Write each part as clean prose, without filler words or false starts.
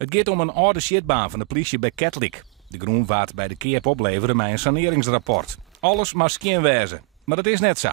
Het gaat om een oude shitbaan van de politie bij Ketlik. De groen waard bij de Keep opleveren met een saneringsrapport. Alles maar skinwezen. Maar dat is net zo.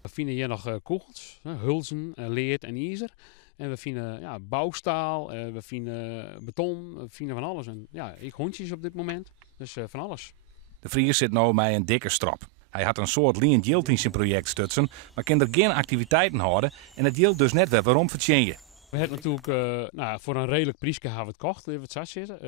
We vinden hier nog kogels, hulzen, leert en ijzer. En we vinden bouwstaal, we vinden beton, we vinden van alles. En ik hondjes op dit moment, dus van alles. De Vries zit nu met een dikke strop. Hij had een soort lean yield in zijn project stutsen, maar kan er geen activiteiten houden en het yield dus net weer waarom vertjen. We hebben natuurlijk voor een redelijk prijsje hebben we het kocht, even het zat zitten.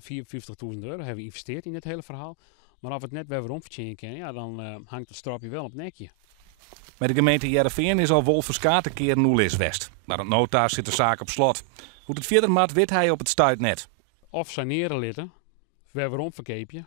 €54.000 hebben we geïnvesteerd in dit hele verhaal. Maar als we het net weer waarom vertjen kunnen, dan hangt het stropje wel op het nekje. Bij de gemeente Heerenveen is al wolverskaat een keer nul is west. Maar op notaar zit de zaak op slot. Hoe het verder maat weet hij op het stuitnet. Of saneren litten, weer waarom verkeepje.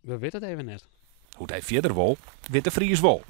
We weten het even net. Hoe hij verder wil, weet de Vries wel.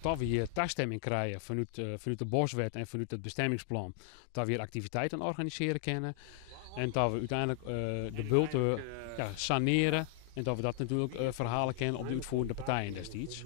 Dat we hier taststemming krijgen vanuit de boswet en vanuit het bestemmingsplan. Dat we hier activiteiten organiseren kunnen. En dat we uiteindelijk de bulten saneren. En dat we dat natuurlijk verhalen kennen op de uitvoerende partijen destijds.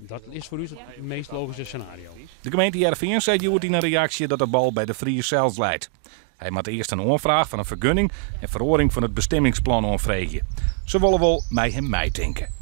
Dat is voor u het meest logische scenario. De gemeente Heerenveen zei Joert in een reactie dat de bal bij de Vries zelfs leidt. Hij moet eerst een aanvraag van een vergunning en verhoring van het bestemmingsplan aanvragen. Ze willen wel mij hem denken.